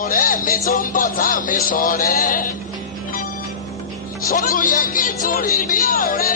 ọ̀rẹ́ mi tó ń bọ̀ tá mi ṣọ̀rẹ́ sọ́tún yẹ kí n tún rí bí ọ̀rẹ́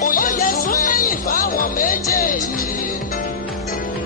mi ó yẹ sún lẹ́yìn fáwọn méjèèjì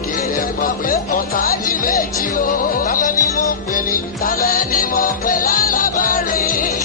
kí lè mọ̀ pé ọ̀tá di méjì o. Tálẹ́ ni mo pè ní. Tálẹ́ ni mo pè lálábàárín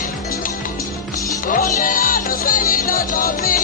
ó lé àdùn sẹ́yìn dandan mi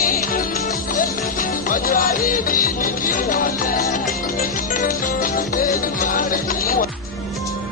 ọjọ́ àríbí ni kí wọlé Èdùmàrè ní wọ́n.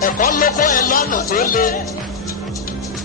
Ẹ̀kọ́ ló kọ́ ẹ lọ́nà tó le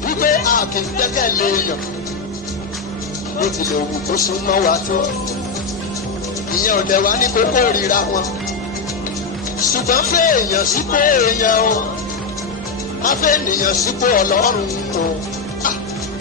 wípé a kì í gbẹ́kẹ̀lé èèyàn bó tilẹ̀ wù kó súnmọ́ wa tó ìyẹn ò dẹ̀ wá ní kókó ríra wọn ṣùgbọ́n fẹ́ èèyàn sípò èèyàn o má fẹ́ ènìyàn sípò Ọlọ́run o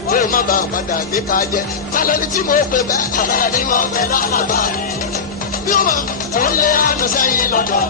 kó o má bàa padà gbé ká jẹ tálẹ́ni tí mo pè bẹ́ẹ̀ tálẹ́ni tí mo pè lálàbà bí ó máa tó lé àánú sẹ́yìn lọ́dọ̀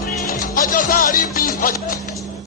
ọjọ́ tá a rí bí ọjọ́.